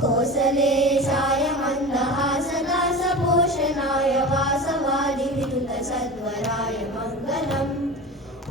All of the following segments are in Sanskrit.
कोसलेशाय मन्दहासदासपोषणाय वासवादिविनुतसद्वराय मङ्गलम्।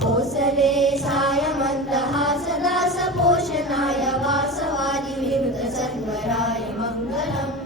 कोसलेशाय मन्दहासदासपोषणाय वासवादिविनुतसद्वराय मङ्गलम्।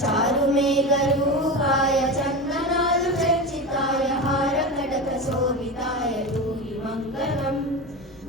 चारुमेघरूपाय चन्दनालुचर्चिताय हारकटकशोभिताय भूरि मङ्गलम्।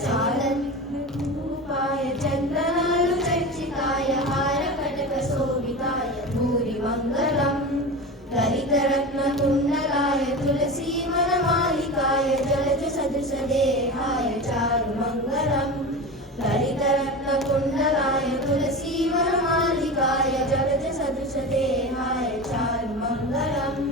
चारुरूपाय चन्दनालुचर्चिताय हारकटकशोभिताय भूरि मङ्गलम्। ललितरत्नकुण्डलाय तुलसीवनमालिकाय जलजसदृशदेहाय चारुमङ्गलम्। ललितरत्नकुण्डलाय तुलसीवनमालिकाय जलजसदृशदेहाय चारुमङ्गलम्।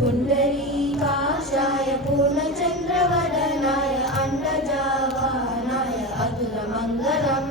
पुण्डरीकाक्षाय पूर्णचन्द्रवदनाय अण्डजावाहनाय अतुलमङ्गलम्।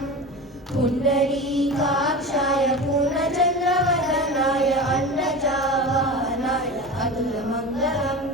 पुण्डरीकाक्षाय पूर्णचन्द्रवदनाय अण्डजावाहनाय अतुलमङ्गलम्।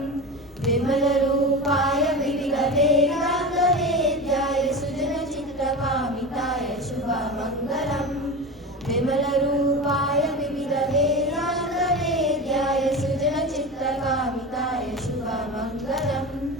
विमलरूपाय विविधवेदान्तवेद्याय सुजनचित्तकामिताय शुभमङ्गलम्। विमलरूपाय विविधवेदान्तवेद्याय सुजनचित्तकामिताय शुभमङ्गलम्।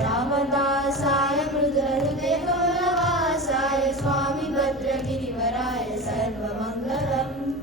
रामदासाय मृदुहृदयकमलवासाय स्वामी भद्रगिरिवराय सर्वमङ्गलम्।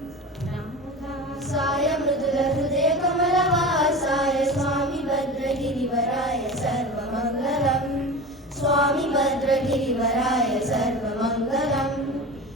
रामदासाय मृदुलहृदयकमलवासाय स्वामी भद्रगिरिवराय सर्वमङ्गलम्। स्वामी भद्रगिरिवराय सर्वमङ्गलम्।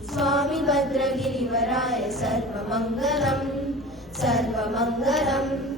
स्वामी भद्रगिरिवराय सर्वमङ्गलम्। सर्वमङ्गलम्।